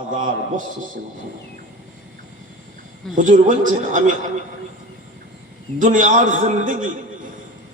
হাজার বছর হুজুর বলছেন আমি দুনিয়ার জিন্দেগি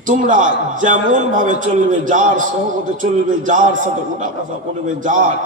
তোমরা যেমন ভাবে চলবে, যার সহবতে চলবে, যার সাথে উঠা বসা করবে, যার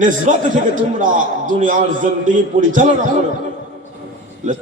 নিসবত থেকে তোমরা দুনিয়ার জিন্দেগি পরিচালনা করবে,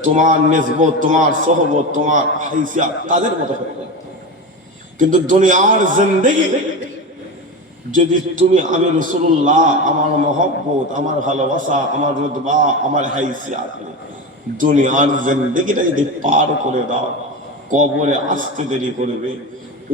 তোমার নিসবত, তোমার সহবত, তোমার হাইসিয়াত তাদের মতো হবে। কিন্তু দুনিয়ার জিন্দেগি যদি তুমি আমি রাসূলুল্লাহ, আমার মহব্বত, আমার ভালোবাসা, আমার রুতবা, আমার হাইসিয়াত, দুনিয়ার জিন্দেগিটা যদি পার করে দাও, কবরে আসতে দেরি করবে,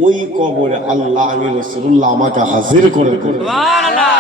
ওই কবরে আল্লাহ আমি রাসূলুল্লাহ আমাকে হাজির করে দেবে। সুবহানাল্লাহ।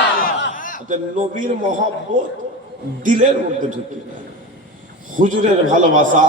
নবীর মহব্বত দিলের মধ্যে ঢুকে, হুজুরের ভালোবাসা,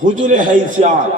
হুজুরের হাইসিয়াত,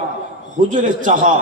হুজুরের চাহা,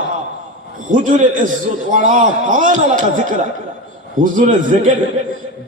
হুজুরের ইজ্জত ওয়ারা কান আলাকা যিকরা, হুজুরের জিকির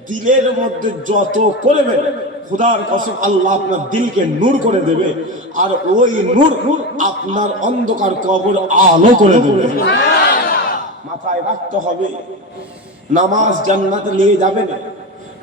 দিলের মধ্যে যত করবেন, খোদার কসম আল্লাহ আপনার দিলকে নূর করে দেবে, আর ওই নূর আপনার অন্ধকার কবর আলো করে দেবে। মাথায় রাখতে হবে, নামাজ জান্নাতে নিয়ে যাবে না,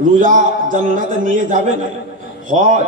রোজা জান্নাতে নিয়ে যাবে না, হজ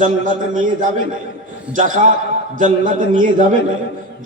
জান্নাতে নিয়ে যাবে না, যাকাত জান্নাতে নিয়ে যাবে না,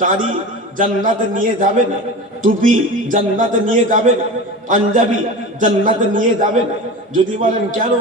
দাড়ি জান্নাতে নিয়ে যাবে না, টুপি জান্নাতে নিয়ে যাবে না, পাঞ্জাবি জান্নাতে নিয়ে যাবে না। যদি বলেন কেন,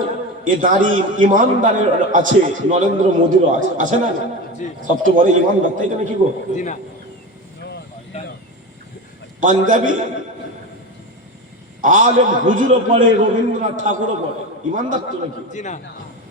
এ দাড়ি ইমানদারের আছে, নরেন্দ্র মোদীরও আছে, আছে না? সবচেয়ে বড় ইমানদার, তাই তো নাকি গো? পাঞ্জাবি আলেম হুজুরও পড়ে, রবীন্দ্রনাথ ঠাকুরও পড়ে, ইমানদার তো নাকি?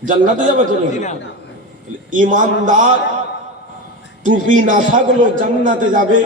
জান্নাতে যাবে তো নাকি? ইমানদার টুপি না থাকলেও জান্নাতে যাবে,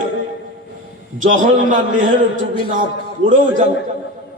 জওহরলাল নেহেরু টুপি না পরেও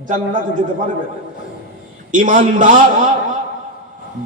জান্নাতে যেতে পারবে। ইমানদার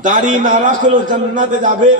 দাড়ি না রাখলেও জান্নাতে যাবে,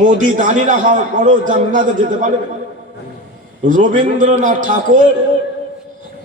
মোদি দাড়ি রাখার পরেও জান্নাতে যেতে পারবে। রবীন্দ্রনাথ ঠাকুর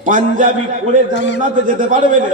পাঞ্জাবি পরে জান্নাতে যেতে পারবে না,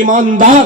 ইমানদার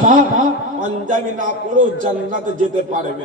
পাঞ্জাবি না পরেও জান্নাতে যেতে পারবে।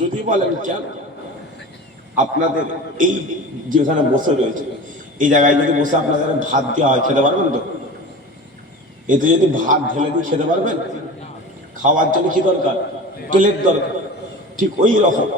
যদি বলেন কেন, আপনাদের এই যেখানে বসে রয়েছে এই জায়গায় যদি বসে আপনাদের ভাত দেওয়া হয়, খেতে পারবেন তো? এতে যদি ভাত ঢেলে দিয়ে খেতে পারবেন? খাওয়ার জন্য কি দরকার? প্লেট দরকার। ঠিক ওই রকম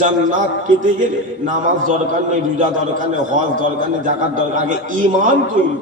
জান্নাত পেতে গেলে নামাজ দরকার নেই, রোজা দরকার নেই, হজ দরকার নেই, যাকাত দরকার, আগে ঈমান তৈরি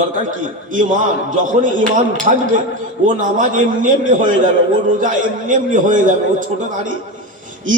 দরকার। কি ঈমান? যখনই ঈমান থাকবে, ও নামাজ এমনি এমনি হয়ে যাবে, ও রোজা এমনি এমনি হয়ে যাবে, ও ছোট দাড়ি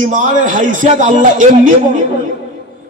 ঈমানের হাইসিয়াত আল্লাহ এমনি বলবে।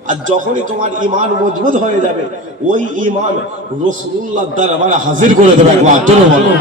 আর যখনই তোমার ঈমান মজবুত হয়ে যাবে, ওই ঈমান রাসূলুল্লাহর দরবারে হাজির করে দেবে। একবার জোরে বলো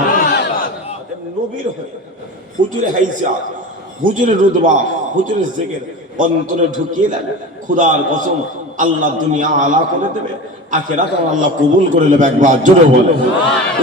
নবীর হয়ে হুজুরের হাইসিয়াত, হুজুরের রুতবা, হুজুরের জিকির অন্তরে ঢুকিয়ে দেবে, খোদার কসম আল্লাহ দুনিয়া আলা করে দেবে, আখিরাত আল্লাহ কবুল করে নেবে। একবার জোরে বলো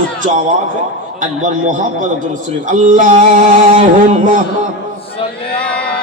উচ্চ আওয়াজে, একবার মুহাব্বত জোরে সুরে আল্লাহুম্মা সাল্লি আলা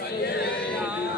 সাইয়্যিদিনা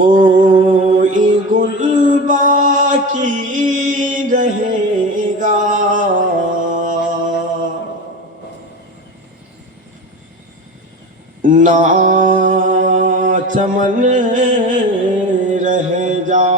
कोई गुल बाकी रहेगा, ना चमन रह जाएगा,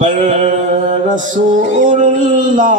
पर रसूलुल्लाह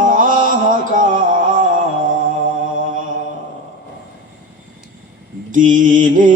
का दीने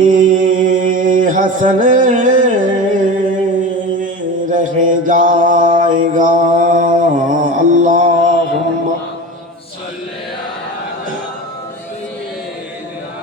हसन रह जाएगा। अल्लाहुम्मा सल्ली अला सय्यिदिना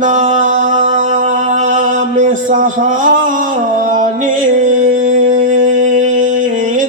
नाम सहाने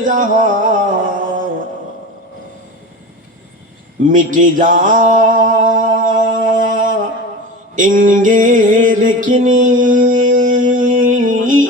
जहां मिट जाएंगे, लेकिन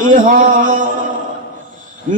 यहाँ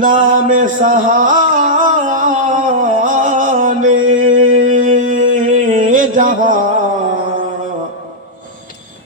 नाम सहाने जहां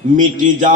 मिट जाएंगे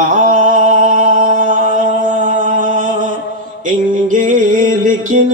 लेकिन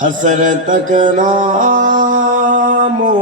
हसरत तक नामो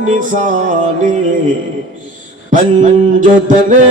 निशाने पंजतने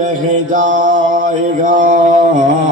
रह जाएगा।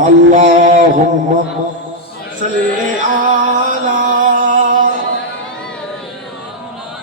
अल्लाहुम्मा सल्ली आला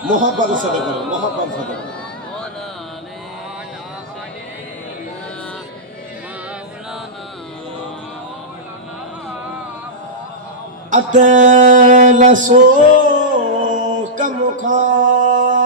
मोहब्बत से करो, मोहब्बत से करो। अतलसो कमुखाब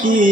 की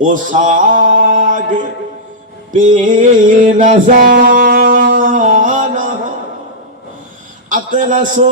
ओ साग पे नजाना हो। अतलसो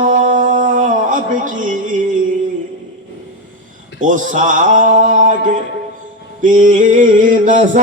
कमुखाब की ओ साग पे नज़ारा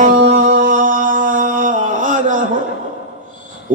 हो।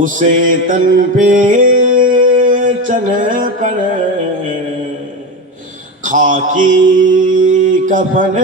उसे तन पे चन पर खाकी कफन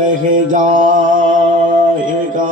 रह जाएगा।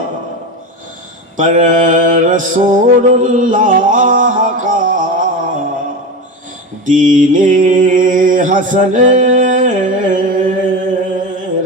पर रसूलुल्लाह का दीने हसन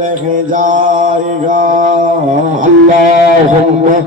रह जाएगा। अल्लाहुम्मा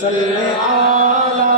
सल्ली आला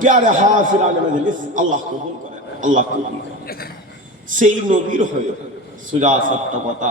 प्यारे हाजिरान मजलिस, अल्लाह कबूल करें, अल्लाह कबूल करें। সেই নবীর হয়ে সুজা সত্য কথা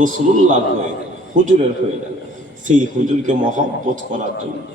রাসূলুল্লাহ হয়ে হুজুরের হয়ে যাবে। সেই হুজুরকে মহব্বত করার জন্য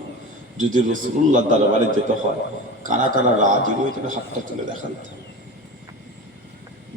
যদি রাসূলুল্লাহ দরবারে যেতে হয়, কারা কারা রাজি রয়েছে হাতটা তুলে দেখান,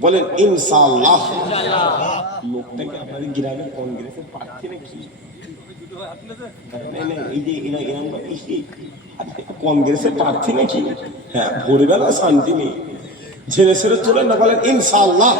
বলেন ইনশাআল্লাহ। লোকটা কি আপনাদের গ্রামের কংগ্রেসের প্রার্থী নাকি? কংগ্রেসের প্রার্থী নাকি? হ্যাঁ, ভোরবেলা শান্তি নেই, ঝেড়ে ছেড়ে চলেন না, বলেন ইনশাআল্লাহ।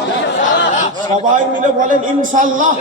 সবাই মিলে বলেন ইনশাআল্লাহ,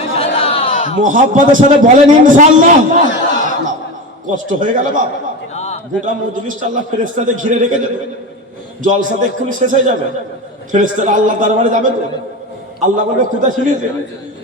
মোহাব্বতের সাথে বলেন ইনশাআল্লাহ। কষ্ট হয়ে গেল বাবা, গোটা মজলিসটা আল্লাহ ফেরেশতাদের ঘিরে রেখেছে, জলসাতে এক্ষুনি শেষ হয়ে যাবে। ফেরেশতারা আল্লাহ দরবারে যাবে তো, আল্লাহ বলবে কোথায় ছিলিস?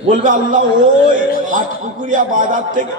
বলবে আল্লাহ ওই হাটপুকুরিয়া বাজার থেকে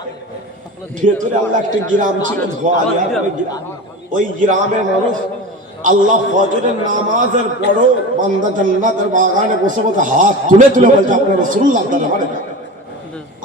ভেতরে আল্লাহ একটা গ্রাম ছিল, ওই গ্রামের মানুষ আল্লাহ ফজরের নামাজের পরও বান্দা জান্নাতের বাগানে বসে বসে হাত তুলে তুলে বলছে আপনার রাসূলুল্লাহ দরবারে।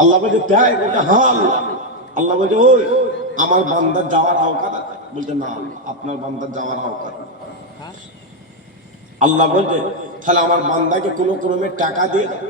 আল্লাহ বলছে তাই? বলছে হ্যাঁ আল্লাহ। আল্লাহ বলছে ওই আমার বান্দার যাওয়ার আওকাত আছে? বলছে না, আপনার বান্দার যাওয়ার আওকাত। আল্লাহ বলছে তাহলে আমার বান্দাকে কোনো ক্রমে টাকা দিয়ে দাও,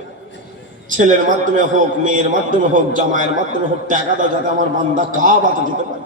ছেলের মাধ্যমে হোক, মেয়ের মাধ্যমে হোক, জামাইয়ের মাধ্যমে হোক, টাকা দাও যাতে আমার বান্দা কাবাতে যেতে পারে।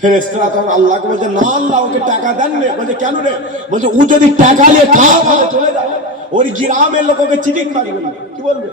ফেরেশতারা তখন আল্লাহকে বলছে না আল্লাহ ওকে টাকা দেন রে। বলছে কেন রে? বলছে ও যদি টাকা নিয়ে কাবাতে চলে যায়, ওর গ্রামের লোক ওকে চিটিং মারবে। কি বলবে?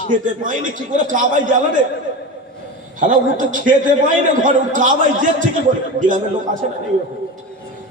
খেতে পাইনি কি করে কাবায় গেল রে? হ্যাঁ, ও তো খেতে পাইনি ঘরে, ও কাবায় যাচ্ছে কি করে? গ্রামের লোক আছে না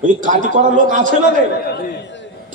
ওই কাটি করার লোক আছে না রে?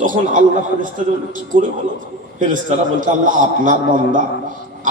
তখন আল্লাহ ফেরেশতাদের কি করে বলো? ফেরেশতারা বলছে আল্লাহ আপনার বান্দা,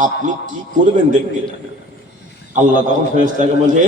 আপনি কি করবেন দেখবেন। আল্লাহ তখন ফেরেশতাকে বলছে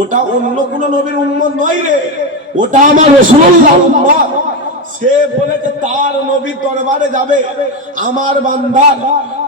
ওটা অন্য কোন নবীর উম্মত নয় রে, ওটা আমার রাসূলুল্লাহর উম্মত। সে বলেছে তার নবীর দরবারে যাবে, আমার বান্দার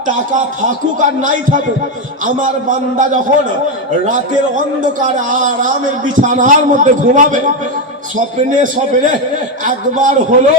টাকা থাকুক আর নাই থাকুক, আমার বান্দা যখন রাতের অন্ধকারে আরামের বিছানার মধ্যে ঘুমাবে, স্বপ্নে স্বপ্নে একবার হলো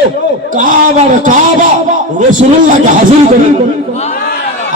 কাবার কাবা রাসূলুল্লাহকে হাজির করেন।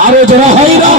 আরে যারা হয় না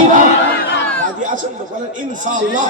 রাজি আছেন তো বলেন ইনশাআল্লাহ।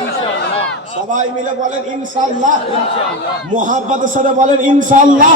সবাই মিলে বলেন ইনশাআল্লাহ, মোহাব্বতের সাথে বলেন ইনশাআল্লাহ।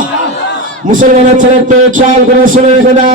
মুসলমানের ছেলেকে খেয়াল করে শুনে রেখে না,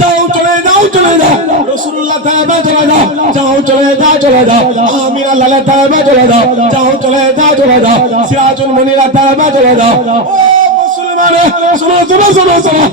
যাও চলে যাও চলে যাও, রাসূলুল্লাহ তাআবা চলে যাও, যাও চলে যাও চলে যাও, আমিরা লালা তাআবা চলে যাও, যাও চলে যাও চলে যাও, সিরাজুল মুনিরা তাআবা চলে যাও। ও মুসলমান শুনো শুনো শুনো শুনো,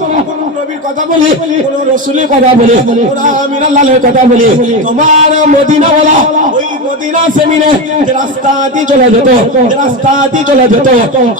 নবীর কথা বলি, কোন রসুলের কথা বলি, কোন আমিনা লালের কথা বলি, তোমার মদিনা বলা ওই মদিনা জমিনে যে রাস্তা দিয়ে চলে যেত, যে রাস্তা দিয়ে চলে যেত,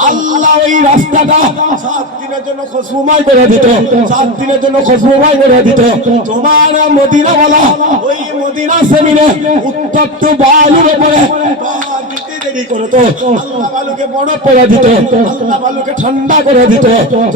আল্লাহ ওই রাস্তাটা 7 দিনের জন্য খুশবুময় করে দিত, 7 দিনের জন্য খুশবুময় করে দিত। তোমার মদিনা বলা ওই মদিনা জমিনে উত্তপ্ত বালুর উপরে পা দিতে দেরি করত, আল্লাহ বালুকে বরফ করে দিত, আল্লাহ বালুকে ঠান্ডা করে দিত।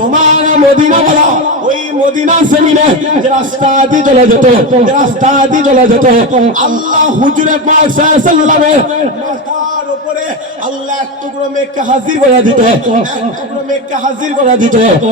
তোমার মদিনা বলা ওই মদিনা জমিনে যে রাস্তা দিয়ে চলে যেত, যে রাস্তা দিয়ে চলে যেত, আল্লাহ হুজুরে পাক সাল্লাল্লাহু আলাইহি মাথার উপরে আল্লাহ এক টুকরো মেঘকে হাজির করে দিত, এক টুকরো মেঘকে হাজির করে দিত। ও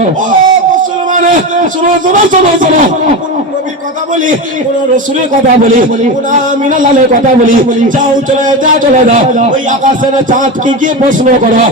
মুসলমান, শোনো শোনো শোনো শোনো, কোন নবীর কথা বলি, কোন রাসূলের কথা বলি, কোন আমিনা লালের কথা বলি, যাও চলে যাও চলে যাও ওই আকাশের চাঁদকে গিয়ে প্রশ্ন করো,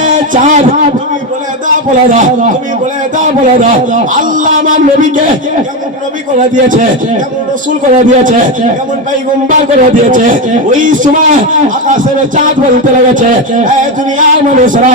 এ চাঁদ তুমি বলে দাও বলে দাও, তুমি বলে দাও বলে দাও, আল্লাহ আমার নবীকে কেমন নবী করে দিয়েছে, কেমন রাসূল করে দিয়েছে, কেমন পয়গম্বর করে দিয়েছে। ওই সময় আকাশের চাঁদ বলতে লেগেছে, এ দুনিয়ার মানুষরা,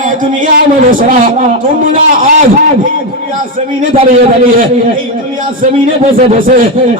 এ দুনিয়ার মানুষরা, তোমরা আজ এই দুনিয়া জমিনে দাঁড়িয়ে দাঁড়িয়ে, এই দুনিয়া জমিনে বসে বসে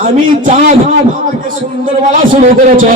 আমি চাঁদ আমাকে সুন্দর বলা শুরু করেছে,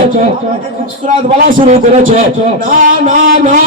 আমাকে খুবসুরত বলা শুরু করেছে। না না না,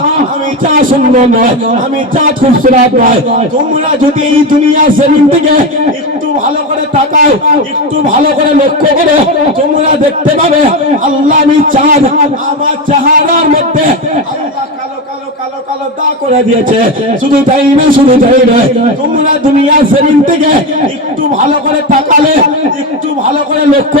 আমি চাঁদ সুন্দর নয়, আমি চাঁদ খুবসুরত নয়। তোমরা যদি এই দুনিয়া জমিন থেকে একটু ভালো করে তাকাও, একটু ভালো করে লক্ষ্য করো, তোমরা দেখতে পাবে আল্লাহ আমি চাঁদ আমার চেহারার মধ্যে আল্লাহ কালো কালো কালো কালো দাগ করে দিয়েছে। শুধু তাই না, শুধু তাই নয়, তোমরা দুনিয়া জমিন থেকে একটু ভালো করে তাকালে, একটু ভালো করে লক্ষ্য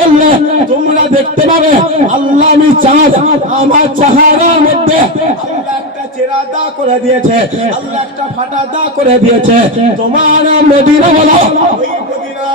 করলে তোমরা দেখতে পাবে আল্লাহ আমি চাঁদ আমার চেহারার মধ্যে আল্লাহ একটা চেরা দাগ করে দিয়েছে, আল্লাহ একটা ফাটা দাগ করে দিয়েছে। তোমার মদিনা বলো ওই মদিনা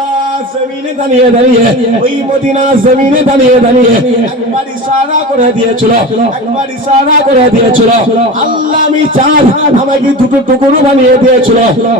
জমিনে দাঁড়িয়ে দাঁড়িয়ে, ওই মদিনা জমিনে দাঁড়িয়ে দাঁড়িয়ে একবার ইশারা করে দিয়েছিল, একবার ইশারা করে দিয়েছিল, আল্লাহ আমি চাঁদ আমাকে দুটো টুকরো বানিয়ে দিয়েছিল,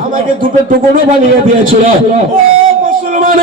আমাকে দুটো টুকরো বানিয়ে দিয়েছিল। ও মুসলমান,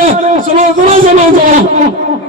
শোনো শোনো শোনো শোনো,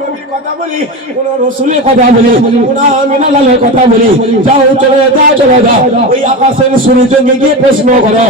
নবীর কথা বলি, কোন রাসূলের কথা বলি, কোন আমিনা লালের কথা বলি, যাও চলে যাও চলে যাও ওই আকাশের সূর্যকে গিয়ে প্রশ্ন করো,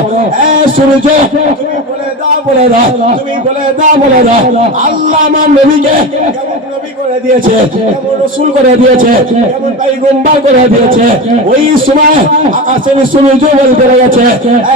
এ সূর্য তুমি বলে দাও বলে দাও, তুমি বলে দাও বলে দাও, আল্লাহ আমার নবীকে কেমন নবী করে দিয়েছে, কেমন রাসূল করে দিয়েছে, কেমন পয়গম্বর করে দিয়েছে। ওই সময় আকাশের সূর্য বলতে লেগেছে,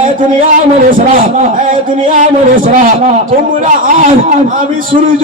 এ দুনিয়ার মানুষরা, এ দুনিয়ার মানুষরা, তোমরা আজ আমি সূর্য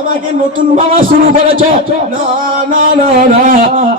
আমাকে নতুন ভাবা শুরু করেছ। না না না না,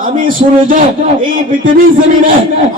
আমি সূর্য এই পৃথিবীর জমিনে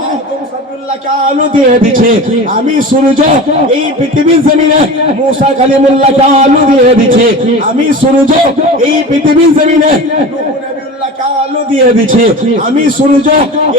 আদম সাবিউল্লাহকে আলো দিয়ে দিয়েছি, আমি সূর্য এই পৃথিবীর জমিনে মুসা কালিমুল্লাহকে আলো দিয়ে দিয়েছি, আমি সূর্য এই পৃথিবীর জমিনে নূহ নবিউল্লাহকে আলো দিয়ে দিয়েছি, আমি সূর্য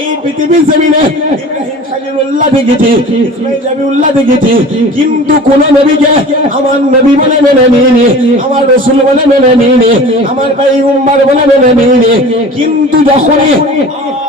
এই পৃথিবীর জমিনে ইব্রাহিম খলিলুল্লাহ দেখেছি, ইসমাঈল নবিউল্লাহ দেখেছি। কিন্তু কোন নবীকে আমার নবী বলে মেনে নিইনি, আমার রাসূল বলে মেনে নিইনি, আমার পয়গম্বর বলে মেনে নিইনি। কিন্তু যখনই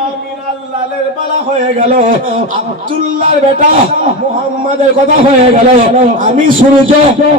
আমিনার লালের বেলা হয়ে গেল, আব্দুল্লাহর বেটা মুহাম্মাদের কথা হয়ে গেল, আমি সূর্য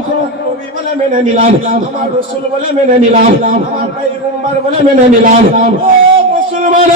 আমার নবী বলে মেনে নিলাম, আমার রাসূল বলে মেনে নিলাম, আমার পয়গম্বর বলে মেনে নিলাম। ও মুসলমান,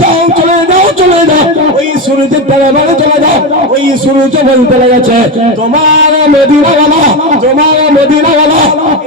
যাও চলে যাও চলে যাও ওই সূর্যের দরবারে চলে যাও। ওই সূর্য বলতে লেগেছে, তোমার মদিনা ওয়ালা, তোমার মদিনা ওয়ালা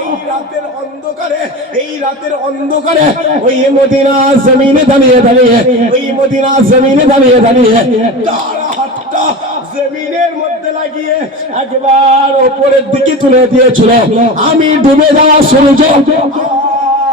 এই রাতের অন্ধকারে, এই রাতের অন্ধকারে ওই মদিনা জমিনে দাঁড়িয়ে দাঁড়িয়ে, ওই মদিনা জমিনে দাঁড়িয়ে দাঁড়িয়ে তার হাতটা জমিনের মধ্যে লাগিয়ে একবার উপরের দিকে তুলে দিয়েছিল। আমি ডুবে যাওয়া সূর্য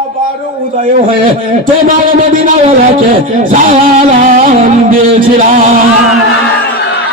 আবারও উদয় হয়ে তোমার মদিনা ওয়ালাকে সালাম দিয়েছিলাম।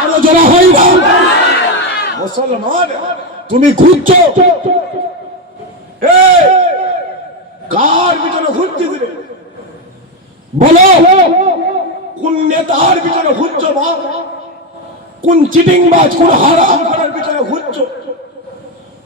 আলোচনা হয় না? মুসলমান, তুমি খুঁজছো কার পিছনে ঘুরছিস রে? বলো, কোন নেতার পিছনে ঘুরছো? বাপ, কোন চিটিংবাজ, কোন হারাম করার পিছনে ঘুরছো?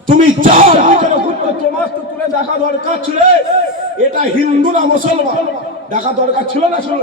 তুমি চার পিছনে ঘুরছো, তোমার তো তুলে দেখা দরকার ছিল এটা হিন্দু না মুসলমান, দেখা দরকার ছিল না? ছিল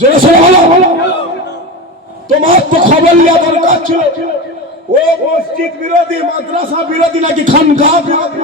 জোরে সরে বলো, তোমার তো খবর নেওয়া দরকার ছিল ও মসজিদ বিরোধী, মাদ্রাসা বিরোধী নাকি খানকা বিরোধী।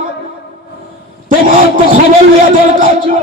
তোমার তো খবর নেওয়া দরকার ছিল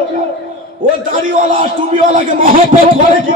ও দাড়িওয়ালা টুপিওয়ালাকে মহব্বত করে কি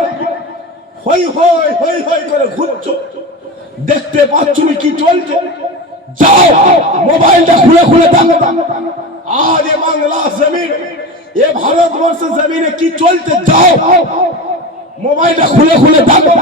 হই হই হই হই করে ঘুরছো। দেখতে পাচ্ছ কি চলছে? যাও মোবাইলটা আজ এ বাংলা জমিন, এ ভারতবর্ষের জমিনে কি চলতে, যাও মোবাইলটা খুলে খুলে দেখো,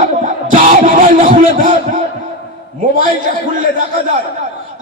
যাও মোবাইলটা খুলে দেখ, মোবাইলটা খুললে দেখা যায়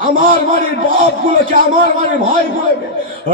আমার বাড়ির বাপ গুলোকে, আমার বাড়ির ভাই গুলোকে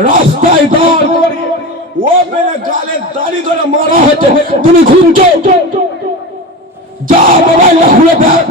রাস্তায় দাঁড় করিয়ে ও মেরে গালে দাড়ি ধরে মারা হচ্ছে, তুমি ঘুমছো? যা মোবাইলটা খুলে দেখ,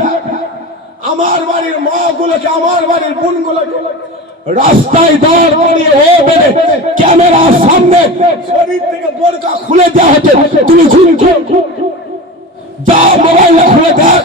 আমার বাড়ির মা গুলোকে, আমার বাড়ির বোন গুলোকে রাস্তায় দাঁড় করিয়ে ও মেরে ক্যামেরার সামনে শরীর থেকে বোরকা খুলে দেওয়া হচ্ছে, তুমি ঘুমছো? যা মোবাইলটা খুলে দেখ,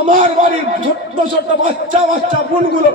আমার বাড়ির ছোট্ট ছোট্ট বাচ্চা বাচ্চা বোনগুলো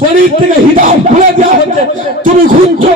শরীর থেকে হিজাব খুলে দেওয়া হচ্ছে, তুমি ঘুরছো?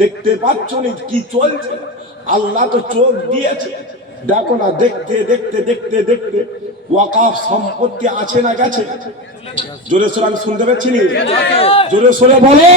দেখতে পাচ্ছ না কি চলছে? আল্লাহ তো চোখ দিয়েছে, দেখো না, দেখতে দেখতে দেখতে দেখতে ওয়াকাফ সম্পত্তি আছে না গেছে? জোরে সোরে আমি শুনতে পাচ্ছি না, জোরে সোরে বলো।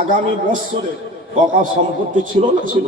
আগামী বছরে ওয়াকাফ সম্পত্তি ছিল না, ছিল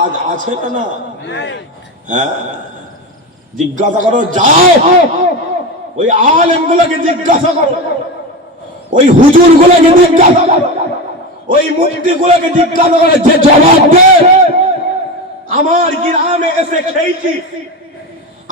আজ আছে না? হ্যাঁ, জিজ্ঞাসা করো, যাও ওই আলেম গুলোকে জিজ্ঞাসা করো, ওই হুজুর গুলোকে জিজ্ঞাসা করো, ওই মুফতি গুলোকে জিজ্ঞাসা করে, যে জবাব দে। আমার গ্রামে এসে খেয়েছি,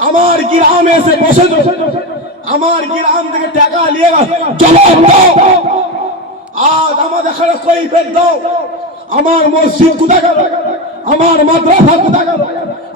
আমার গ্রামে এসে বসে, আমার গ্রাম থেকে টাকা নিয়ে জবাব দাও। আজ আমাদের এখানে কৈফিয়ত দাও, আমার মসজিদ কোথায় গেল, আমার মাদ্রাসা কোথায় গেল,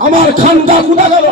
আমার খানকা কোথায় গেল,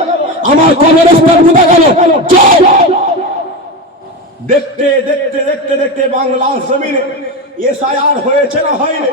আমার কবরস্থান কোথায় গেল? দেখতে দেখতে দেখতে দেখতে বাংলা জমিনে এসআইআর হয়েছে না হয়নি?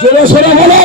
জোরে সোরে বলো।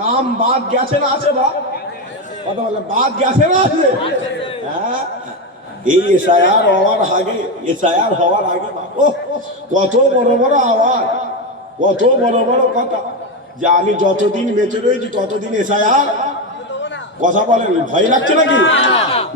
নাম বাদ গেছে না আছে? বা কথা বলে বাদ গেছে না আছে? হ্যাঁ, এই এসআইআর হওয়ার আগে, এসআইআর হওয়ার আগে ও কত বড় বড় আওয়াজ, কত বড় বড় কথা, যে আমি যতদিন বেঁচে রয়েছি ততদিন এসআইআর। কথা বলেন, ভয় লাগছে নাকি?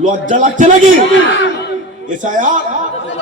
লজ্জা লাগছে নাকি? এসআইআর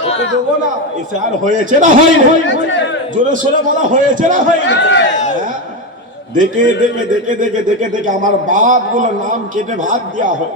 ওকে দেবো না। এসআইআর হয়েছে না হয়নি? জোরে সোরে বলা, হয়েছে না হয়নি? হ্যাঁ, দেখে দেখে দেখে দেখে দেখে দেখে আমার বাপ গুলো নাম কেটে ভাগ দেওয়া হয়,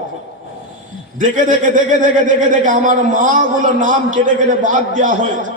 দেখে দেখে দেখে দেখে দেখে দেখে আমার মা গুলো নাম কেটে কেটে বাদ দেওয়া হয়েছে।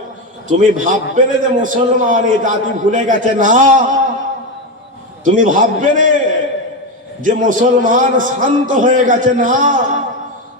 তুমি ভাববে না যে মুসলমান এই জাতি ভুলে গেছে, না। তুমি ভাববে না যে মুসলমান শান্ত হয়ে গেছে, না।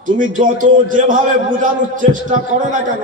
তুমি যত যেভাবে বোঝানোর চেষ্টা করো না কেন,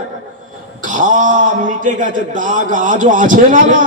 ঘা মিটে গেছে, দাগ আজও আছে না? না,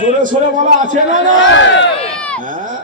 জোরে সোরে বলা, আছে না? না, হ্যাঁ।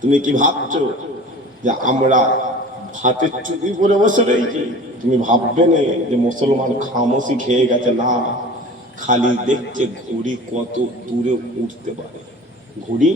তুমি কি ভাবছো যে আমরা হাতে চুপি করে বসে রয়েছি? তুমি ভাববে না যে মুসলমান খামোশি খেয়ে গেছে, না। খালি দেখছে ঘুড়ি কত দূরে উঠতে পারে, ঘুড়ি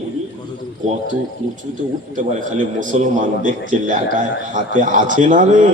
কত উঁচুতে উঠতে পারে, খালি মুসলমান দেখছে লেখায় হাতে আছে না রে?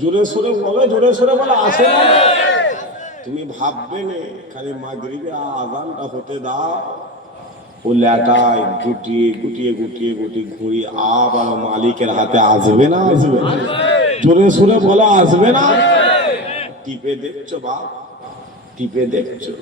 জোরে সোরে বলে, জোরে সোরে বলে, আছে না? তুমি ভাববে না খালি মাগরিবের আযানটা হতে দাও, ও লেখায় গুটিয়ে গুটিয়ে গুটিয়ে গুটিয়ে ঘুড়ি আবার মালিকের হাতে আসবে না? আসবে। জোরে সোরে বলে, আসবে না? টিপে দেখছো বাপ, টিপে দেখছো।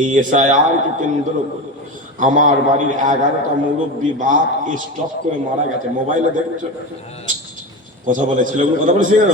এই এসআইআর কে কেন্দ্র করে আমার বাড়ির 11টা মুরব্বী বাপ স্টক করে মারা গেছে। মোবাইলে দেখছো, কথা বলে ছেলেগুলো কথা বলে শিখে গেল।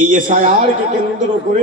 এই এসআইআর কে কেন্দ্র করে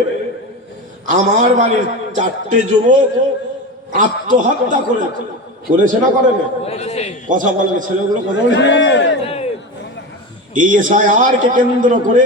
আমার বাড়ির 4টে যুবক আত্মহত্যা করেছে না করেনি? কথা বলে ছেলেগুলো কথা বলে শিখে গেল। এই এসআইআর কে কেন্দ্র করে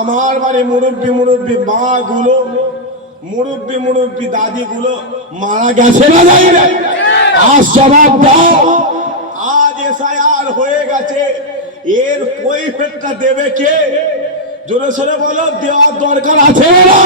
আমার বাড়ি মুরব্বী মুরব্বী মা গুলো, মুরব্বী মুরব্বী দাদি গুলো মারা গেছে না যাই না? আজ জবাব দাও। আজ এসআইআর হয়ে গেছে, এর কৈফিয়তটা দেবে কে? জোরে সোরে বলো, দেওয়ার দরকার আছে না?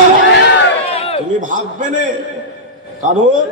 তুমি ভাববে না, কারণ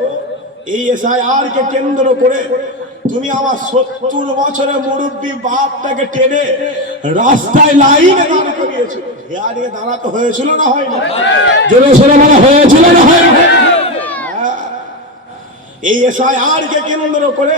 এই এসআইআর কে কেন্দ্র করে তুমি আমার 70 বছরের মুরব্বী বাপটাকে টেনে রাস্তায় লাইনে দাঁড় করিয়েছো। হেয়ারে দাঁড়াতে হয়েছিল না হয়নি? জোরে সোরে বলা, হয়েছিল না হয়নি? এই এসআইআর কে কেন্দ্র করে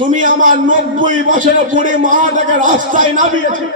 তুমি আমার 90 বছরের বুড়ি মাটাকে রাস্তায় নামিয়েছো।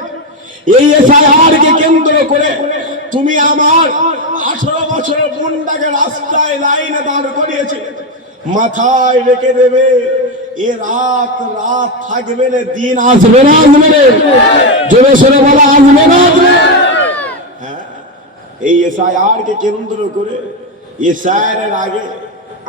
এই এসআইআর কে কেন্দ্র করে তুমি আমার 18 বছরের বোনটাকে রাস্তায় লাইনে দাঁড় করিয়েছো। মাথায় রেখে দেবে, এ রাত রাত থাকবে না, দিন আসবে না? আসবে না? জোরে সোরে বলা, আসবে না? হ্যাঁ, এই এসআইআর কে কেন্দ্র করে এসআইআর এর আগে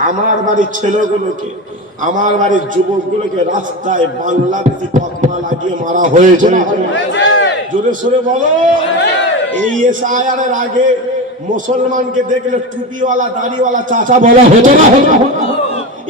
আমার বাড়ির ছেলেগুলোকে, আমার বাড়ির যুবকগুলোকে রাস্তায় বাংলাদেশি তকমা লাগিয়ে মারা হয়েছে না? জোরে সোরে বলো। এই এসআইআর এর আগে মুসলমানকে দেখলে টুপিওয়ালা দাড়িওয়ালা চাচা বলা হতো না?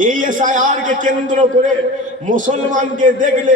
এই এসআইআর কে কেন্দ্র করে মুসলমানকে দেখলে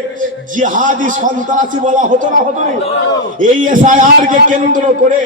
জিহাদি সন্ত্রাসী বলা হতো না? হতো না? এই এসআইআর কে কেন্দ্র করে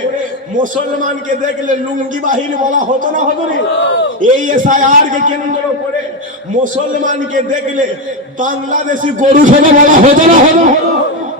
মুসলমানকে দেখলে লুঙ্গি বাহিনী বলা হতো না? হতো না? এই এসআইআর কে কেন্দ্র করে মুসলমানকে দেখলে বাংলাদেশি গরু খেলা বলা হতো না? হতো না?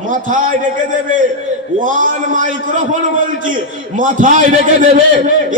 মাথায় রেখে দেবে, ওয়ান মাইক্রোফোন বলছি, মাথায় রেখে দেবে।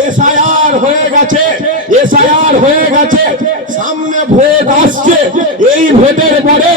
এসআইআর হয়ে গেছে, এসআইআর হয়ে গেছে, সামনে ভোট আসছে। এই ভোটের পরে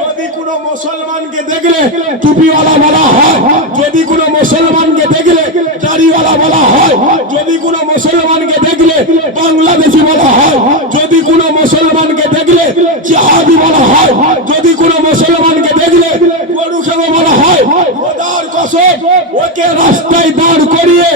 যদি কোনো মুসলমানকে দেখলে টুপিওয়ালা বলা হয়, যদি কোনো মুসলমানকে দেখলে দাড়িওয়ালা বলা হয়, যদি কোনো মুসলমানকে দেখলে বাংলাদেশি বলা হয়, যদি কোনো মুসলমানকে দেখলে জিহাদি বলা হয়, যদি কোনো মুসলমানকে দেখলে গরু খেলা বলা হয়, খোদার কসম ওকে রাস্তায় দাঁড় করিয়ে,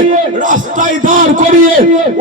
রাস্তায় দাঁড় করিয়ে,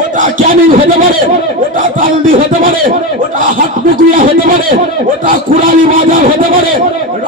ওটা ক্যানিং হতে পারে, ওটা তালদি হতে পারে, ওটা হাটপুকুরিয়া হতে পারে, ওটা কুরালি বাজার হতে পারে,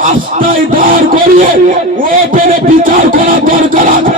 রাস্তায় দাঁড় করিয়ে ও পেরে বিচার করা দরকার আছে।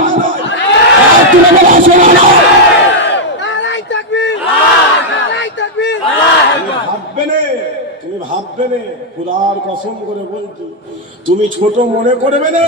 আর তুলে বলা আসে না। ভাববে না, তুমি ভাববে না, খোদার কসম করে বলছি, তুমি ছোট মনে করবে না।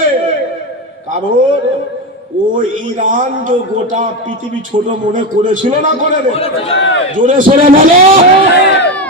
কারণ ও ইরান তো গোটা পৃথিবী ছোট মনে করেছিল না? করে রে, জোরে সোরে বলো।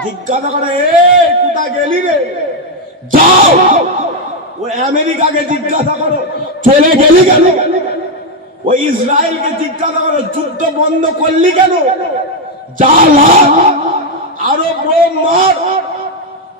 জিজ্ঞাসা করে, এ কোথা গেলি রে? যাও ও আমেরিকাকে জিজ্ঞাসা করো চলে গেলি কেন? ওই ইসরায়েলকে জিজ্ঞাসা করো যুদ্ধ বন্ধ করলি কেন? যা আরো বোম মার,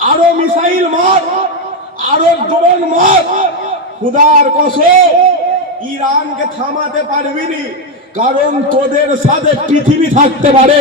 আরো মিসাইল মার, আরো ড্রোন মার। খুদার কসম ইরানকে থামাতে পারবি নি, কারণ তোদের সাথে পৃথিবী থাকতে পারে,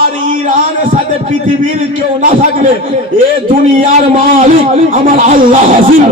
আর ইরানের সাথে পৃথিবীর কেউ না থাকলে এ দুনিয়ার মালিক আমার আল্লাহ হাসিন।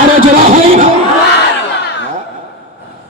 আরো জোরা হয় না?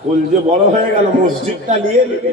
কলজে বড় হয়ে গেল, মসজিদটা নিয়ে নিবি।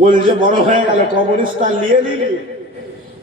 কলজে বড় হয়ে গেল, কবরস্থান নিয়ে নিবি।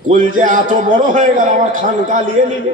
কলজে এত বড় হয়ে গেল, আমার খানকা নিয়ে নিবি।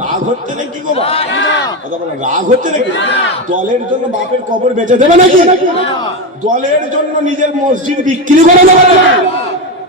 রাগ হচ্ছে নাকি গো? কথা বলো, রাগ হচ্ছে নাকি? দলের জন্য বাপের কবর বেচে দেবে নাকি? দলের জন্য নিজের মসজিদ বিক্রি করে দেবে নাকি?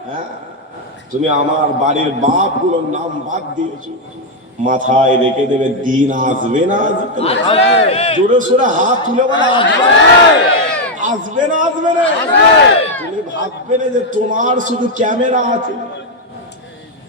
হ্যাঁ, তুমি আমার বাড়ির বাপ গুলোর নাম বাদ দিয়েছো, মাথায় রেখে দেবে দিন আসবে না? জোরে সোরে হাত তুলে বলে আসবে না? আসবে না? তুমি ভাববে না যে তোমার শুধু ক্যামেরা আছে,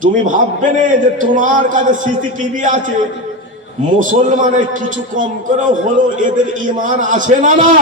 তুমি ভাববে না যে তোমার কাছে সিসিটিভি আছে। মুসলমানের কিছু কম করেও হলো এদের ঈমান আছে না? না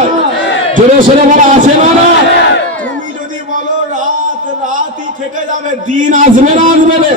জোরে সোরে বলা আছে না? না তুমি যদি বলো রাত রাতই থেকে যাবে, দিন আসবে না? আসবে না?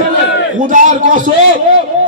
খুদার কসম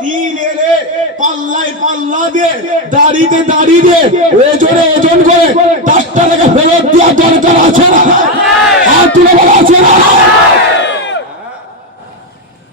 দিন এলে পাল্লায় পাল্লা দিয়ে, দাড়িতে দাড়ি দিয়ে, ওজনে ওজন করে 10টা টাকা ফেরত দেওয়া দরকার আছে না? আর তুলে বলা আছে না?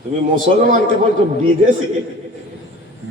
তুমি মুসলমানকে বলছো বিদেশি।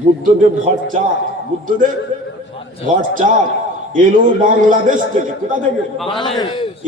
বুদ্ধদেব ভট্টাচার্য, বুদ্ধদেব ভট্টাচার্য এলো বাংলাদেশ থেকে। কোথা থেকে?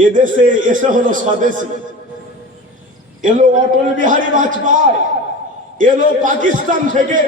এদেশে এসে হলো স্বদেশী। এলো অটল বিহারী বাজপেয়ী, এলো পাকিস্তান থেকে,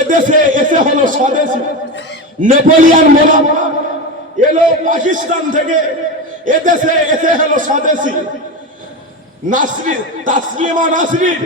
এদেশে এসে হলো স্বদেশী। নেপোলিয়ান বোনাপার্ট এলো পাকিস্তান থেকে, এদেশে এসে হলো স্বদেশী। নাসরিন, তাসলিমা নাসরিন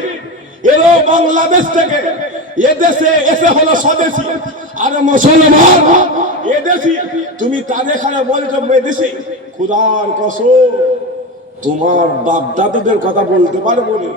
এলো বাংলাদেশ থেকে, এদেশে এসে হলো স্বদেশী। আর মুসলমান এদেশী, তুমি তাদের এখানে বলছো বিদেশি। খুদার কসম তোমার বাপ দাদুদের কথা বলতে পারবো না।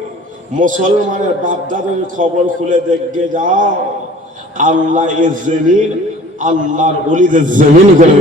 মুসলমানের বাপ দাদুর খবর খুলে দেখবে যাও, আল্লাহ এর জমিন আল্লাহর ওলিদের জমিন করে।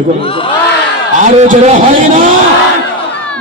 আরো জোরে হয় না?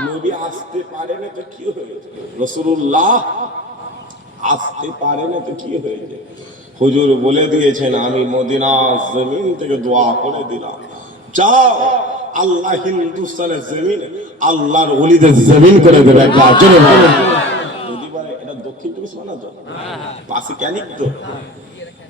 নবী আসতে পারে না তো কি হয়েছে? রাসূলুল্লাহ আসতে পারে না তো কি হয়েছে? হুজুর বলে দিয়েছেন, আমি মদিনার জমিন থেকে দোয়া করে দিলাম, যাও আল্লাহ হিন্দুস্তানের জমিন আল্লাহর ওলিদের জমিন করে দেবে। যদি বলে এটা দক্ষিণ চব্বিশ পরগনা তো পাশে ক্যানিং তো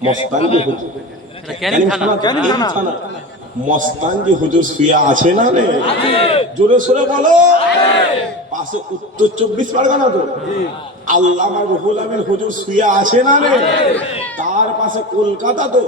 মস্তানি হুজুর, ক্যানিং থানা মস্তানজি হুজুর শুয়ে আছে না রে? জোরে সোরে বলো। পাশে উত্তর 24 পরগনা তো আল্লামা রুহুল আমিন হুজুর শুয়ে আছে না রে? তার পাশে কলকাতা তো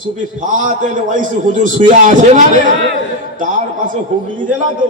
সুফি ফাতেল ওয়াইসি হুজুর শুয়ে আছে না রে? তার পাশে হুগলি জেলা তো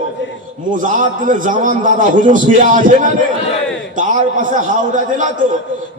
মুজাদ্দিদ জামান দাদা হুজুর শুয়ে আছে না রে? তার পাশে হাওড়া জেলা তো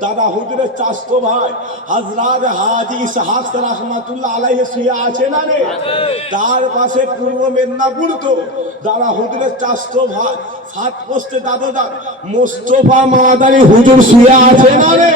দাদা হুজুরের চাচতো ভাই হযরত হাজী ইসহাক রাহমাতুল্লাহ আলাইহি শুয়ে আছে না রে? তার পাশে পূর্ব মেদিনীপুর তো দাদা হুজুরের চাচতো ভাই সাত পোস্টে দাদা মোস্তফা মাদানী হুজুর শুয়ে আছে না রে?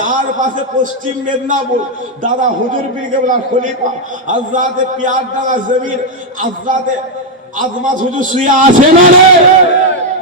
তার পাশে পশ্চিম মেদিনীপুর দাদা হুজুর পীর কেবলার খলিফা হযরত পিয়ারডাঙ্গা জমির হযরত আজমাত হুজুর শুয়ে আছে না রে?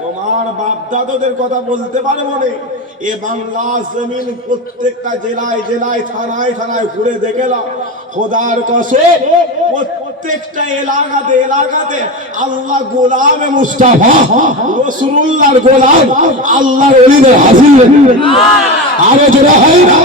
তোমার বাপ দাদাদের কথা বলতে পারবো না। এ বাংলা জমিন প্রত্যেকটা জেলায় জেলায় থানায় থানায় ঘুরে দেখলাম, খোদার কসম প্রত্যেকটা এলাকাতে এলাকাতে আল্লাহ গোলামে মুস্তাফা রাসূলুল্লাহর গোলাম আল্লাহর ওলিদের হাজির। আরো জোরে হয় না?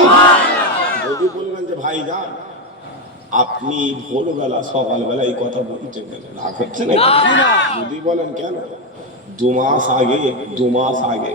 যদি বলবেন যে ভাইজান আপনি ভোরবেলা সকালবেলা এই কথা বলছেন রাগ হচ্ছে না? যদি বলেন কেন, 2 মাস আগে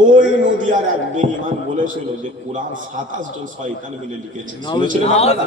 ওই নদিয়ার এক বেঈমান বলেছিল যে কোরআন 27 জন শয়তান মিলে লিখেছে। শুনেছিলেন আপনারা?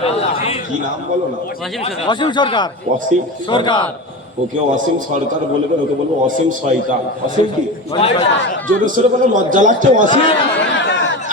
কি নাম বলো না? অসীম সরকার। অসীম সরকার। ওকে অসীম সরকার বলবেন, ওকে বলবো অসীম শয়তান। অসীম কি? জোরে সোরে বলো, লজ্জা লাগছে? অসীম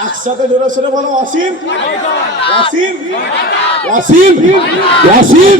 একসাথে জোরে সোরে বলো, অসীম অসীম অসীম অসীম।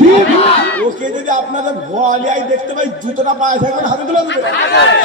ওকে যদি আপনাদের ভয়ালিয়ায় দেখতে পাই জুতোটা পায়ে থাকবেন, হাতে তুলে দেবে,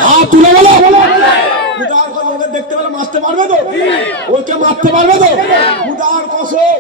হাত তুলে বলো খুদার কসম ওকে দেখতে পেলে মারতে পারবে তো? ওকে মারতে পারবে তো? খুদার কসম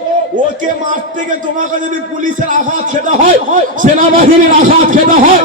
ওকে মারতে গিয়ে তোমাকে যদি পুলিশের আঘাত খেতে হয়, সেনাবাহিনীর আঘাত খেতে হয়,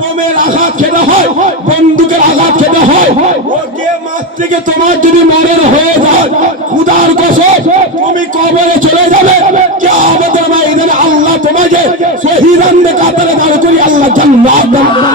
বোমের আঘাত খেতে হয়, বন্দুকের আঘাত খেতে হয়, ওকে মারতে গিয়ে তোমার যদি মরণ হয়ে যায়, খুদার কসম তুমি কবরে চলে যাবে। কিয়ামতের ময়দানে আল্লাহ তোমাকে শহীদানদের কাতারে দাঁড় করি আল্লাহ জান্নাত দান করবে।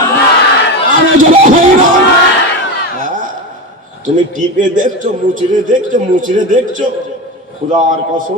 আরো জোরে হয় না? তুমি টিপে দেখছো, মুচড়ে দেখছো, খুদার কসম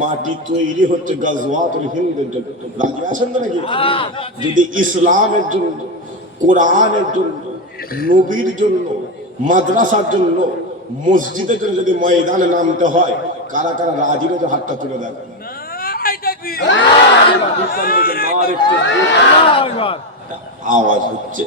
মাটি তৈরি হচ্ছে গাজওয়াতুল হিন্দের জন্য। রাজি আছেন তো নাকি? যদি ইসলামের জন্য, কোরআনের জন্য, নবীর জন্য, মাদ্রাসার জন্য, মসজিদের জন্য যদি ময়দানে নামতে হয়, কারা কারা রাজি রয়েছে হাতটা তুলে দেবে। আওয়াজ হচ্ছে।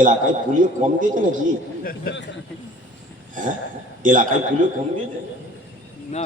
এলাকায় পুলিশ কম দিয়েছে নাকি? হ্যাঁ, এলাকায় পুলিশ কম দিয়েছে।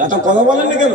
এত কথা বলেন না কেন?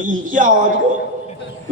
এই কি আওয়াজ গো?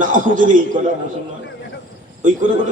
না হুজুর এই কটা মুসলমান ওই করে করে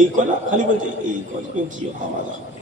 এই কটা খালি বলছে এই কটা কি আওয়াজ হবে?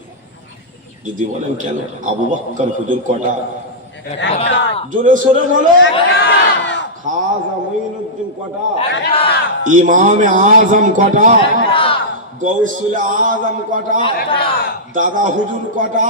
যদি বলেন কেন, আবু বকর হুজুর কটা? জোরে সোরে বলো। খাজা মঈনুদ্দিন কটা? ইমামে আজম কটা? গৌসুল আজম কটা? দাদা হুজুর কটা?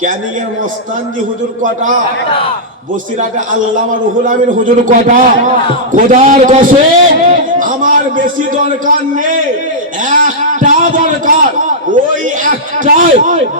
ক্যানিংয়ের মস্তানজি হুজুর কটা? বসিরাটে আল্লামা রুহুল আমিন হুজুর কটা? খোদার কসম আমার বেশি দরকার নেই, একটা দরকার, ওই একটাই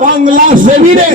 বাংলা জমিনে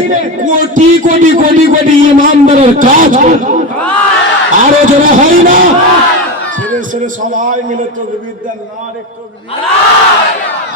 কোটি কোটি কোটি কোটি ইমানদারের কাজ। আরো জোরে হয় না? ছেড়ে ছেড়ে সবাই মিলে তাকবীর দেন, নারে তাকবীর।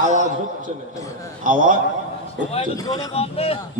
আওয়াজ হচ্ছে না, আওয়াজ হচ্ছে না।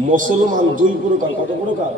মুসলমান দুই প্রকার। কত প্রকার?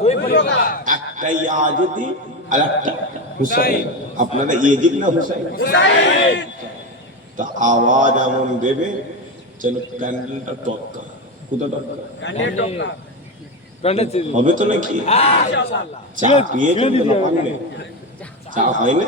একটা ইয়াজিদি আর একটা হুসাইন। আপনারা ইয়াজিদ না হুসাইন? তা আওয়াজ এমন দেবে যেন প্যান্ডেলটা টক্কা। কোথা টক্কা হবে তো নাকি? চা পিয়েছেন তো না? পাননি? চা হয় না?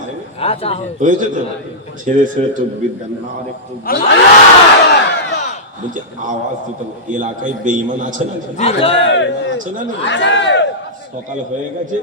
হয়েছে তো? ছেড়ে ছেড়ে তাকবীর দেন, নারে তাকবীর। বলছে আওয়াজ দিতে এলাকায় বেঈমান আছে না? আছে না? সকাল হয়ে গেছে,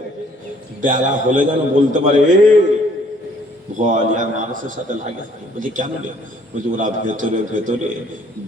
বেলা হলে যেন বলতে পারে এ ভয়ালিয়ার মানুষের সাথে লাগে। বলছে কেন রে? বলছে ওরা ভেতরে ভেতরে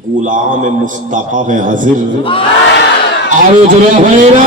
গোলামে মুস্তাফা হয়ে হাজির। আরো জোরে হয় না?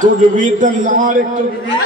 তাকবীর দেন, নারে তাকবীর,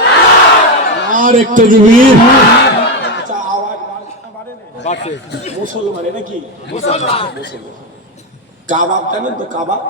নারে তাকবীর। আচ্ছা আওয়াজ বাড়ছে না? বাড়ছে। মুসলমান নাকি? মুসলমান। কাবাব জানেন তো? কাবাব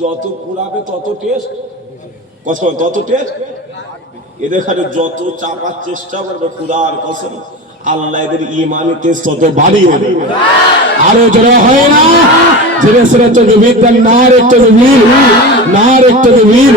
যত পুরাবে তত টেস্ট, কসম তত টেস্ট। এদের খালি যত চাপার চেষ্টা করবে খুদার কসম আল্লাহ এদের ইমানের টেস্ট তত বাড়িয়ে দেবে। আরো জোরে হয় না, জেনে শুনে তাকবীর দেন, নারে তাকবীর, নারে তাকবীর,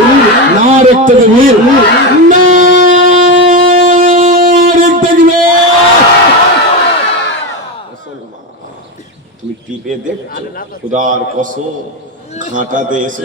নারে তাকবীর, নারে তাকবীর। তুমি টিপে দেখছো খোদার কসম খাঁটাতে এসো,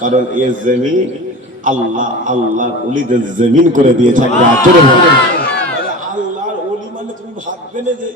কারণ এ জমিন আল্লাহ আল্লাহর ওলিদের জমিন করে দিয়েছে। আল্লাহর ওলি মানে তুমি ভাববে না যে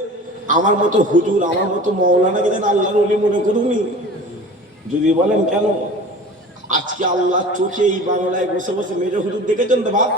আমার মতো হুজুর, আমার মতো মৌলানাকে যেন আল্লাহর ওলি মনে করুনি। যদি বলেন কেন, আজকে আল্লাহ চোখে এই বাংলায় বসে বসে মেজো হুজুর দেখেছেন তো? বাপ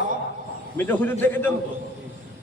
মেজো হুজুর দেখেছেন তো?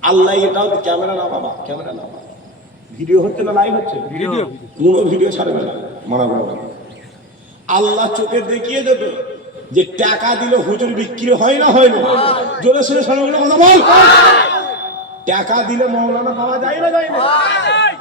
আল্লাহ এটাও ক্যামেরা না বাবা, ক্যামেরা না, ভিডিও হচ্ছে না লাইভ হচ্ছে? ভিডিও, কোনো ভিডিও ছাড়বে না, মানা করবে না। আল্লাহ চোখে দেখিয়ে দেবে যে টাকা দিলে হুজুর বিক্রি হয় না, হয় না? জোরে শুনে শোনো কথা বল। টাকা দিলে মৌলানা পাওয়া যায় না, যায় না?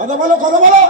কথা বলো, কথা বলো।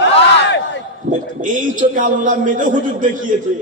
এই চোখে আল্লাহ মেজো হুজুর দেখিয়েছে,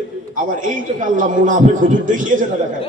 আবার এই চোখে আল্লাহ মুনাফিক হুজুর দেখিয়েছে না দেখায়?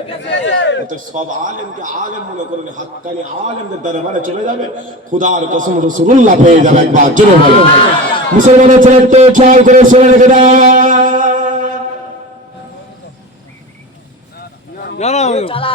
তো সব আলেমকে আলেম মনে করেন, হাক্কানি আলেমদের দরবারে চলে যাবে, খোদার কসম রাসূলুল্লাহ পেয়ে যাবে। একবার জোরে বলো। মুসলমানের ছেলে একটু খেয়াল করে শুনে রেখে দাও।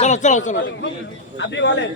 চলো চলো চলো, আপনি বলেন।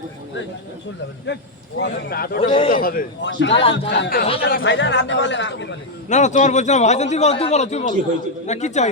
না না তোমার বলছি না ভাইজান, তুই বলো, তুই বলো, তুই বলো না, কি চাই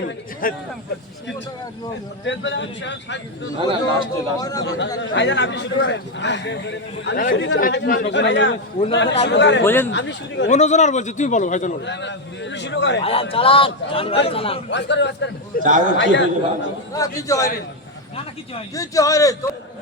অন্যজন আর বলছে, তুই বলো ভাইজান।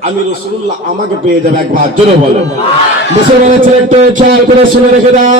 আমি রাসূলুল্লাহ আমাকে পেয়ে যাবে। একবার জোরে বলো। মুসলমানের ছেলে একটু খেয়াল করে শুনে রেখে দাও।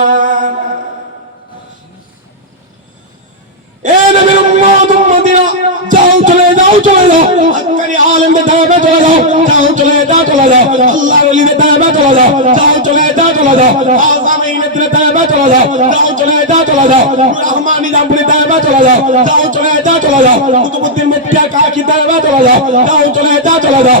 এ নবীর উম্মত উম্মতিরা, যাও চলে যাও, চলে যাও হাক্কানি আলেমদের দাওয়াতে চলে যাও, যাও চলে যাও, চলে যাও আল্লাহর ওলিদের দাওয়াতে চলে যাও, যাও চলে যাও, চলে যাও আযামিনের দাওয়াতে চলে যাও, যাও চলে যাও, চলে যাও রহমানি জামপুরির দাওয়াতে চলে যাও, যাও চলে যাও, চলে যাও কুতুবউদ্দিন মুফতি কাকি দাওয়াতে চলে যাও, যাও চলে যাও, চলে যাও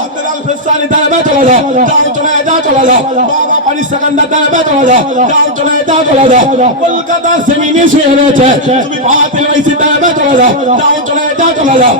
আব্দুল আল ফসানি দাওয়াতে চলে যাও, যাও চলে যাও, চলে যাও বাবা পারিস সেকেন্ডার দাওয়াতে চলে যাও, যাও চলে যাও, চলে যাও কলকাতা জমিনে শুয়ে রয়েছে তুমি বাতিল ওইসি দাওয়াতে চলে যাও, যাও চলে যাও, চলে যাও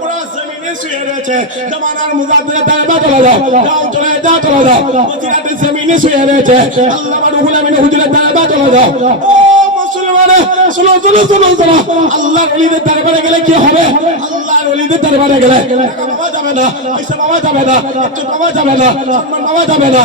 পুরো জমিনে শুয়ে রয়েছে জামানার মুজাদ্দিদ দাওয়াতে চলে যাও, যাও চলে যাও, চলে যাও মদিনার জমিনে শুয়ে রয়েছে আল্লামা রুহুল আমিন হুজুরের দাওয়াতে চলে যাও। ও মুসলমান, শুনো শুনো শুনো শুনো, আল্লাহর ওলিদের দরবারে গেলে কি হবে? আল্লাহর ওলিদের দরবারে গেলে টাকা পাওয়া যাবে না, পয়সা পাওয়া যাবে না, ইজ্জত পাওয়া যাবে না, সম্মান পাওয়া যাবে না,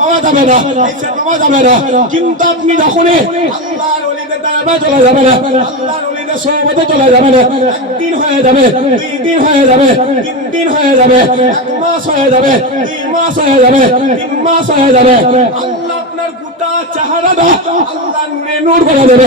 পাওয়া যাবে না, পয়সা পাওয়া যাবে না। কিন্তু আপনি যখনই আল্লাহর ওলিদের দরবারে চলে যাবেন, আল্লাহর ওলিদের সোহবতে চলে যাবেন, একদিন হয়ে যাবে, দুই দিন হয়ে যাবে, তিন দিন হয়ে যাবে, এক মাস হয়ে যাবে, 2 মাস হয়ে যাবে, 3 মাস হয়ে যাবে, আল্লাহ আপনার গোটা চেহারাটা আল্লাহ নূরে নূর করে দেবে,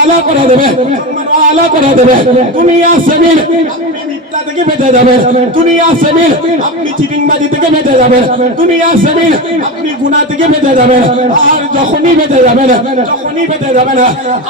আলা করে দেবে, সম্মান আলা করে দেবে। দুনিয়া জমিন আপনি মিথ্যা থেকে বেঁচে যাবেন, দুনিয়া জমিন আপনি চিটিংবাজি থেকে বেঁচে যাবেন, দুনিয়া জমিন আপনি গুনাহ থেকে বেঁচে যাবেন। আর যখনই বেঁচে যাবেন, যখনই বেঁচে যাবেন,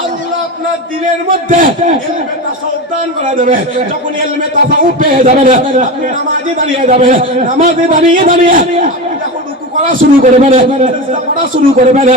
আল্লাহ আপনার দিলের মধ্যে ইলমে তাসাউফ দান করে দেবে। যখন ইলমে তাসাউফ পেয়ে যাবেন, আপনি নামাজে দাঁড়িয়ে যাবেন, নামাজে দাঁড়িয়ে দাঁড়িয়ে আপনি যখন রুকু করা শুরু করবেন, সিজদা করা শুরু করবেন,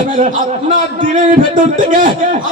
আপনার দিলের ভেতর থেকে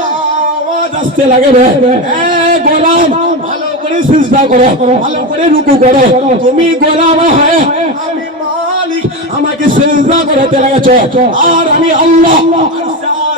আওয়াজ আসতে লাগবে, এ গোলাম ভালো করে সিজদা করো, ভালো করে রুকু করো, তুমি গোলাম হয়ে আমি মালিক আমাকে সিজদা করতে লেগেছো, আর আমি আল্লাহ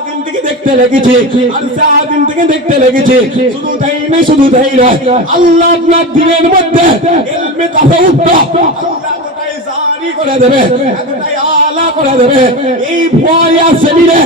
দিন থেকে দেখতে লেগেছি, আর সারাদিন থেকে দেখতে লেগেছি। শুধু তাই নয়, শুধু তাই নয়, আল্লাহ আপনার দিলের মধ্যে ইলমে তাসাউফটা আল্লাহ এতটাই জারি করে দেবে, এতটাই আলা করে দেবে, এই ভয়া জমিনে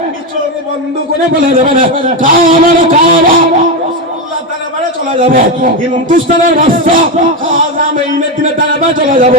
আপনি চোখ বন্ধ করে বলে দেবেন কাবার কাবা রাসূলুল্লাহ দরবারে চলে যাব, হিন্দুস্তানের বাদশা খাজা মাইনুদ্দিনের দরবারে চলে যাব,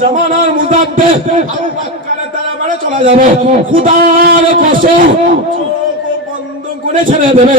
জামানার মুজাদ্দিদ আবু বকরের দরবারে চলে যাব। খোদার কসম চোখ বন্ধ করে ছেড়ে দেবে,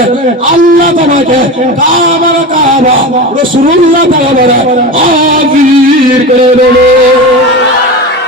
আল্লাহ তোমাকে কাবার কাবা রাসূলুল্লাহ দরবারে হাজির করে দেবে।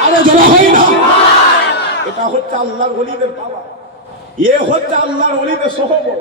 আরে যারা হয় না, এটা হচ্ছে আল্লাহর ওলিদের পাওয়া, এ হচ্ছে আল্লাহর ওলিদের সোহবত।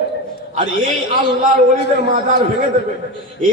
আর এই আল্লাহর ওলিদের মাজার ভেঙে দেবে,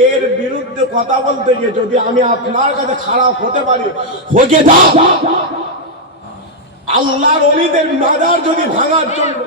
এর বিরুদ্ধে কথা বলতে গিয়ে যদি আমি আপনার কাছে খারাপ হতে পারি, হয়ে যাও, আল্লাহর ওলিদের মাজার যদি ভাঙার জন্য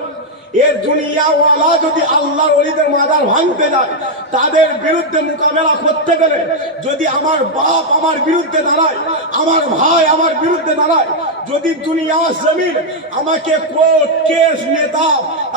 এ দুনিয়াওয়ালা যদি আল্লাহর ওলিদের মাজার ভাঙতে যায়, তাদের বিরুদ্ধে মোকাবেলা করতে গেলে যদি আমার বাপ আমার বিরুদ্ধে দাঁড়ায়, আমার ভাই আমার বিরুদ্ধে দাঁড়ায়, যদি দুনিয়া জমিন আমাকে কোর্ট কেস নেতা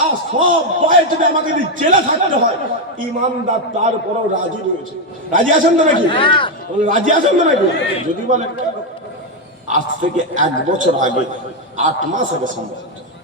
আর সব ভয়ে যদি আমাকে যদি জেলে থাকতে হয়, ইমানদার তারপরেও রাজি রয়েছে। রাজি আছেন তো নাকি? রাজি আছেন তো নাকি? যদি বলেন আজ থেকে 1 বছর আগে 8 মাস আগে সম্ভব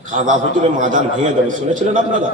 খাদা হুজুরের মাজার ভেঙে দেবে, শুনেছিলেন আপনারা?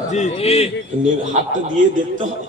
হাতটা দিয়ে দেখতে হয়,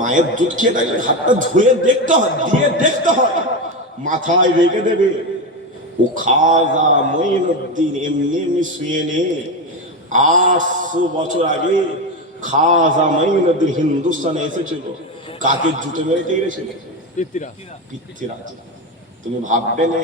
মায়ের দুধ খেয়ে থাকলে হাতটা ধুয়ে দেখতে হয়, দিয়ে দেখতে হয়, মাথায় রেখে দেবে ও খাজা মঈনুদ্দিন এমনি এমনি শুয়ে নেই। 800 বছর আগে খাজা মঈনুদ্দিন হিন্দুস্তানে এসেছিল, কাকে জুতো মেরে গেছিল? পৃথ্বীরাজ। তুমি ভাববে না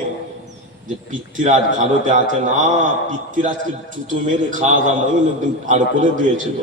যে পৃথ্বীরাজ ভারতে আছে, না, পৃথ্বীরাজকে জুতো মেরে খাজা মঈনুদ্দিন পার করে দিয়েছিল।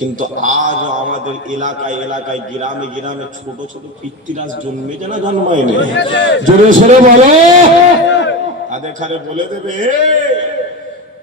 কিন্তু আজও আমাদের এলাকায় এলাকায় গ্রামে গ্রামে ছোট ছোট পৃথ্বীরাজ জন্মেছে না জন্মায়নি? জোরে সরে বলো। তাদের খানে বলে দেবে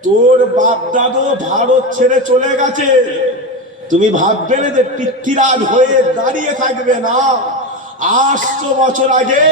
তোর বাপ দাদু ভারত ছেড়ে চলে গেছে, তুমি ভাববে না যে পৃথ্বীরাজ হয়ে দাঁড়িয়ে থাকবে, না। 800 বছর আগে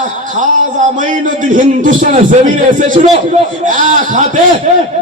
এক খাজা মঈনুদ্দিন হিন্দুস্তানের জমিনে এসেছিল, এক হাতে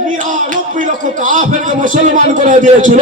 99 লক্ষ কাফেরকে মুসলমান করে দিয়েছিল।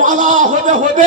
পালা হতে হতে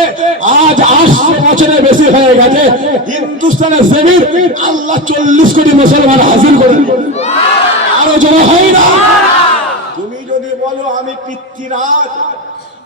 আজ 800 বছরের বেশি হয়ে গেছে, হিন্দুস্তানের জমিন আল্লাহ 40 কোটি মুসলমান হাসিল করে দিয়েছে। আরো জোরে হয় না? তুমি যদি বলো আমি পৃথ্বীরাজ,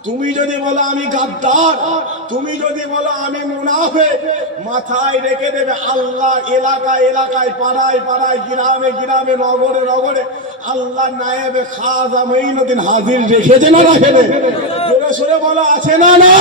তুমি যদি বলো আমি গাদ্দার, তুমি যদি বলো আমি মুনাফিক, মাথায় রেখে দেবে আল্লাহ এলাকায় এলাকায় পাড়ায় পাড়ায় গ্রামে গ্রামে নগরে নগরে আল্লাহ নায়েবে খাজা মঈনুদ্দিন হাজির রেখেছে না রাখেনি? জোরে সরে বলো আছে না? না।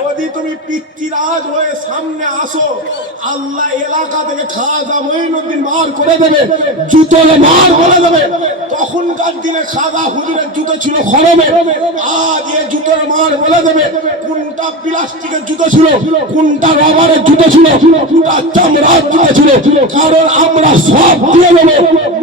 যদি তুমি পৃথ্বীরাজ হয়ে সামনে আসো, আল্লাহ এলাকা থেকে খাজা মঈনুদ্দিন বার করে দেবে, জুতোর মার বলে দেবে। তখনকার দিনে খাজা হুজুরের জুতো ছিল খরমে, আজ এ জুতোর মার বলে দেবে কোনটা প্লাস্টিকের জুতো ছিল, কোনটা রবারের জুতো ছিল, কোনটা চামড়ার জুতো ছিল, কারণ আমরা সব দিয়ে দেবো,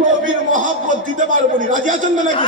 নবীর মহব্বত দিতে পারবো না। রাজি আছেন তো নাকি?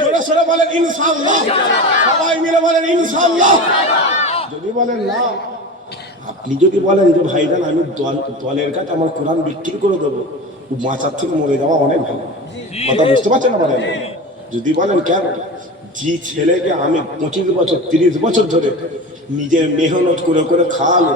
জোরে সরে বলেন ইনশাআল্লাহ। সবাই মিলে বলেন ইনশাআল্লাহ। যদি বলেন না, আপনি যদি বলেন যে ভাইজান আমি দলের কাছে আমার কোরআন বিক্রি করে দেবো, বাঁচার থেকে মরে যাওয়া অনেক ভালো। কথা বুঝতে পারছেন না? বলেন যদি বলেন কেন, যে ছেলেকে আমি 25 বছর 30 বছর ধরে নিজের মেহনত করে করে খাওয়ালো,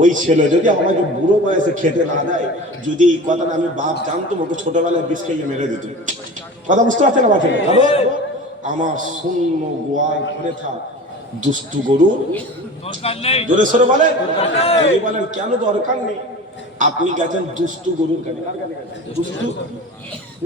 ওই ছেলে যদি আমাকে বুড়ো বয়সে খেতে না দেয়, যদি এই কথাটা আমি বাপ জানতো, ওকে ছোটবেলায় বিষ খেয়ে মেরে দিত। কথা বুঝতে পারছেন না? পারছেন? কারণ আমার শূন্য গোয়াল ঘরে থাক দুষ্টু গরু জোরে সরে বলে। যদি বলেন কেন দরকার নেই, আপনি গেছেন দুষ্টু গরুর কাছে, দুষ্টু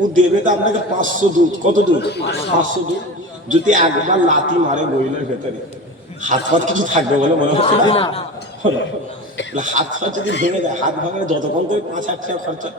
ও দেবে তো আপনাকে 500 দুধ। কত দুধ? 500 দুধ। যদি একবার লাথি মারে বইলের ভেতরে, হাত ফাত কিছু থাকবে বলে মনে হচ্ছে না? হাত ফাত যদি ভেঙে যায়, হাত ভাঙলে যতক্ষণ করে 5,000 টাকা খরচা,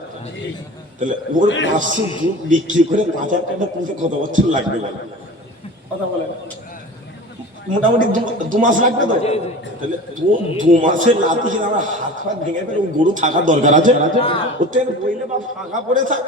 তাহলে ওর 500 দুধ বিক্রি করে 5,000 টাকা তুলতে কত বছর লাগবে বলে? কথা বলে মোটামুটি 2 মাস লাগবে তো। তাহলে তো 2 মাসের লাথি কিনা আমার হাত ফাত ভেঙে ফেলে গরু থাকার দরকার আছে? ওতে বইলে বা ফাঁকা পড়ে থাক।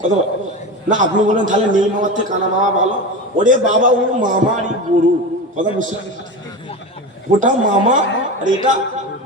কথা না, আপনি বলেন তাহলে নেই মামার থেকে কানা মামা ভালো। ওরে বাবা, ও মামারই গরু। কথা বুঝতে, ওটা মামা আর এটা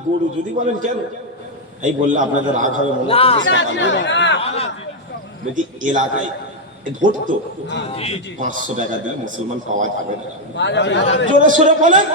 গরু। যদি বলেন কেন, এই বললে আপনাদের রাগ হবে মনে হচ্ছে। যদি এলাকায় ভোট তো 500 টাকা দিলে মুসলমান পাওয়া যাবে না, জোরে সোরে বলেন।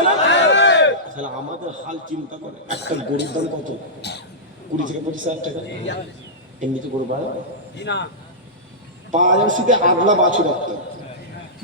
তাহলে আমাদের হাল চিন্তা করে, একটা গরুর দাম কত? 20 থেকে 25,000 টাকা। এমনিতে গরু পাওয়া যাবে শীতে আগলা বাছুর একটা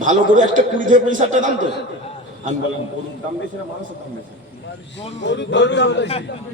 ভালো করে একটা 20 থেকে 25,000 টাকা দাম তো। আমি বললাম গরুর দাম বেশি না মানুষের দাম বেশি?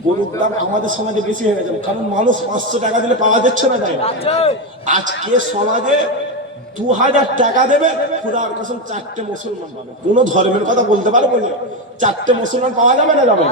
গরুর দাম আমাদের সমাজে বেশি হয়ে গেছে, কারণ মানুষ 500 টাকা দিলে পাওয়া যাচ্ছে না। তাই আজকে সমাজে 2000 টাকা দেবে, খুদার কসম 4টে মুসলমান পাবে। কোন ধর্মের কথা বলতে পারবো না, 4টে মুসলমান পাওয়া যাবে না? যাবে।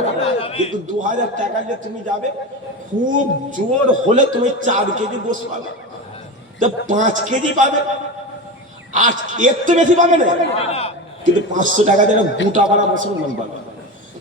কিন্তু 2000 টাকা দিয়ে তুমি যাবে, খুব জোর হলে তুমি 4 কেজি গোশ পাবে, তো 5 কেজি পাবে, 8 এর তো বেশি পাবে না। কিন্তু 500 টাকা দিয়ে গোটা পাড়া মুসলমান পাবে।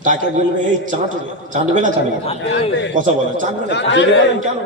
তাকে বলবে এই চাটবে, চাটবে না? চাটবে। কথা বলে চাটবে না। যদি বলেন কেন,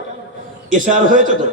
এসআর হয়েছে তো,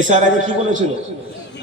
এসআর আগে কি বলেছিল?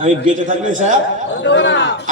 আমি বেঁচে থাকলে এসআর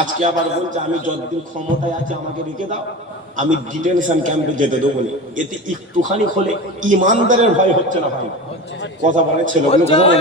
আজকে আবার বলছে আমি যতদিন ক্ষমতায় আছে আমাকে রেখে দাও, আমি ডিটেনশন ক্যাম্পে যেতে দেবো না। এতে একটুখানি হলে ইমানদারের ভয় হচ্ছে না ভাই? কথা বলে ছেলেগুলো কথা বলে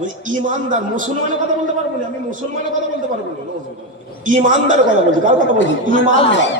বলি ইমানদার মুসলমানের কথা বলতে পারবো না, আমি মুসলমানের কথা বলতে পারবো না, ইমানদার কথা বলছি। কার কথা বলছি? ইমানদার।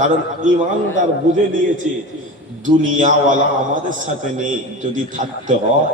কারণ ইমানদার বুঝে নিয়েছে দুনিয়াওয়ালা আমাদের সাথে নেই, যদি থাকতে হয়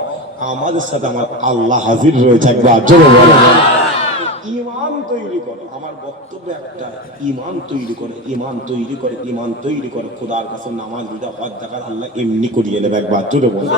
আমাদের সাথে আমার আল্লাহ হাজির রয়েছে। একবার জোরে বলো ইমান তৈরি করো। আমার বক্তব্য একটা, ইমান তৈরি করে, ইমান তৈরি করে, ইমান তৈরি করে। খোদার কাছে নামাজ রোজা হজ জাকাত আল্লাহ এমনি করিয়ে নেবে। একবার জোরে বলো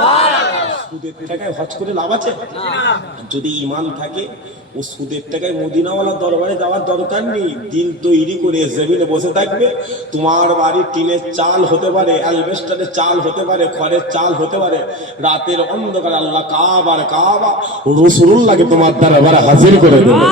সুদের টাকায় হজ করে লাভ আছে? যদি ইমান থাকে ও সুদের টাকায় মদিনাওয়ালা দরবারে যাওয়ার দরকার নেই। দিল তৈরি করে জমিনে বসে থাকবে। তোমার বাড়ি টিনের চাল হতে পারে, অ্যালবেস্টারের চাল হতে পারে, খড়ের চাল হতে পারে। রাতের অন্ধকার আল্লাহ কাবার কাবা রাসূলুল্লাহকে তোমার দরবারে হাজির করে দেবে।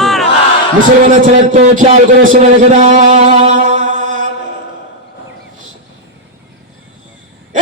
মুসলমানের ছেলে তো খেয়াল করে শুনে রেখে দাও।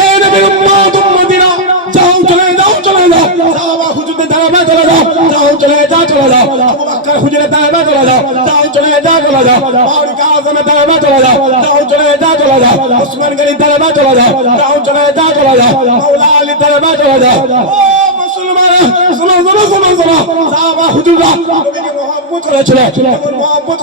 এই নবীর উম্মত উম্মতিরা যাও চলে যাও চলে যাও। সাহাবা হুজুরদের দরবারে চলে যাও, যাও চলে যাও চলে যাও। আবু বকর হুজুরের দরবারে চলে যাও, যাও চলে যাও চলে যাও। ফারুক আযমের দরবারে চলে যাও, যাও চলে যাও চলে যাও। ওসমান গনির দরবারে চলে যাও, যাও চলে যাও চলে যাও। মাওলা আলীর দরবারে চলে যাও। ও মুসলমান শুনো শুনো শুনো শুনো, সাহাবা হুজুররা নবীকে মহব্বত করেছিল, এমন মহব্বত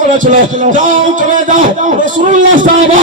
করেছিল। যাও চলে যাও রাসূলুল্লাহ সাহাবা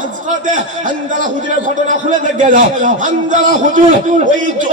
হযরতে হানজালা হুজুরের ঘটনা খুলে দেখে দাও। হানজালা হুজুর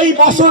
ওই বছর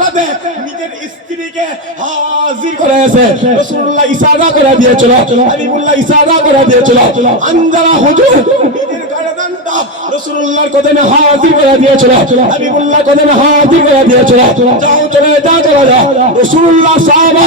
রাতে নিজের স্ত্রীকে হাজির করে এসে রাসূলুল্লাহ ইশারা করে দিয়েছিল, হাবিবুল্লাহ ইশারা করে দিয়েছিল। হানজালা হুজুর নিজের গর্দানটা রাসূলুল্লাহর কদমে হাজির করে দিয়েছিল, হাবিবুল্লাহ কদমে হাজির করে দিয়েছিল। যাও চলে যাও চলে যাও। রাসূলুল্লাহ সাহাবা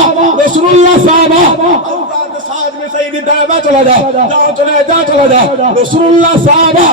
আওরাদ সাদ মে সাইয়্যিদ দাবা চলে যাও, যাও চলে যাও চলে যাও। রাসূলুল্লাহ সাহাবা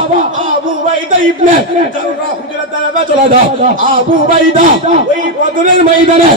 আবু উবাইদা ইবনে জাররাহ হুজুরের দাবা চলে যাও। আবু উবাইদা ওই বদরের ময়দানে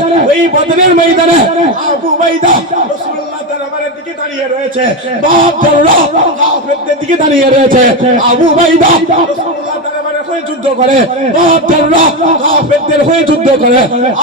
আবু উবাইদা রাসূলুল্লাহ দরবারের দিকে দাঁড়িয়ে রয়েছে। বাপ জাররাহ কাফেরদের দিকে দাঁড়িয়ে রয়েছে। আবু উবাইদা রাসূলুল্লাহ দরবারের হয়ে যুদ্ধ করে, বাপ জাররাহ কাফেরদের হয়ে যুদ্ধ করে।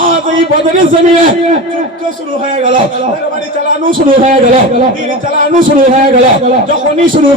আজ এই বদরের জমিনে যুদ্ধ শুরু হয়ে গেল, তরবারি চালানো শুরু হয়ে গেল, তীর চালানো শুরু হয়ে গেল। যখনই শুরু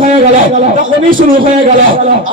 হয়ে গেল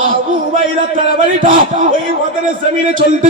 আবু উবাইদা তরবারিটা ওই বদরের জমিনে চলতে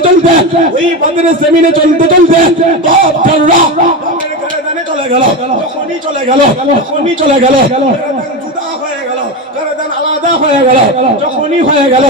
বাপ জাররাহ বাপের গর্দানে চলে গেল। যখনই চলে গেল গর্দান জুদা হয়ে গেল, গর্দান আলাদা হয়ে গেল। যখনই হয়ে গেল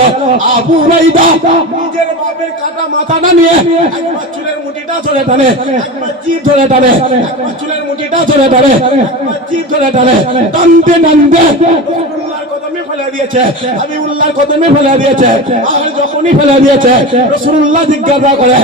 আবু উবাইদা নিজের বাপের কাটা মাথাটা নিয়ে একবার চুলের মুঠিটা ধরে টানে, একবার জিভ ধরে টানে, একবার চুলের মুঠিটা ধরে টানে, একবার জিভ ধরে টানে। টানতে রাসূলুল্লাহর কদমে ফেলে দিয়েছে, হাবিবুল্লাহর কদমে ফেলে দিয়েছে। আর যখনই ফেলে দিয়েছে রাসূলুল্লাহ জিজ্ঞাসা করে,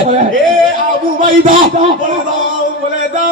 এ আবু উবাইদা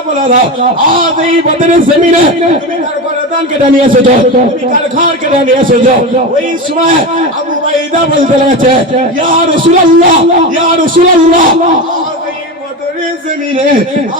বলে দাও আজ এই বদরের জমিনে তুমি কার গর্দান কেটে নিয়ে এসেছো, তুমি কার ঘাড় কেটে নিয়ে এসেছো? ওই সময় আবু উবাইদা বলতে লাগছে, ইয়া রাসূলুল্লাহ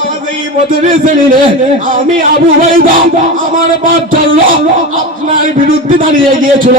আজ এই বদরের জমিনে আমি আবু উবাইদা আমার বাপ জাররাহ আপনার বিরুদ্ধে দাঁড়িয়ে গিয়েছিল,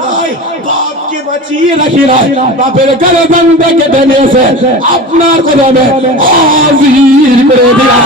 তাই বাপকে বাঁচিয়ে রাখি নাই, বাপের গর্দানটা কেটে নিয়েছে আপনার কদমে হাজির করে দিলাম।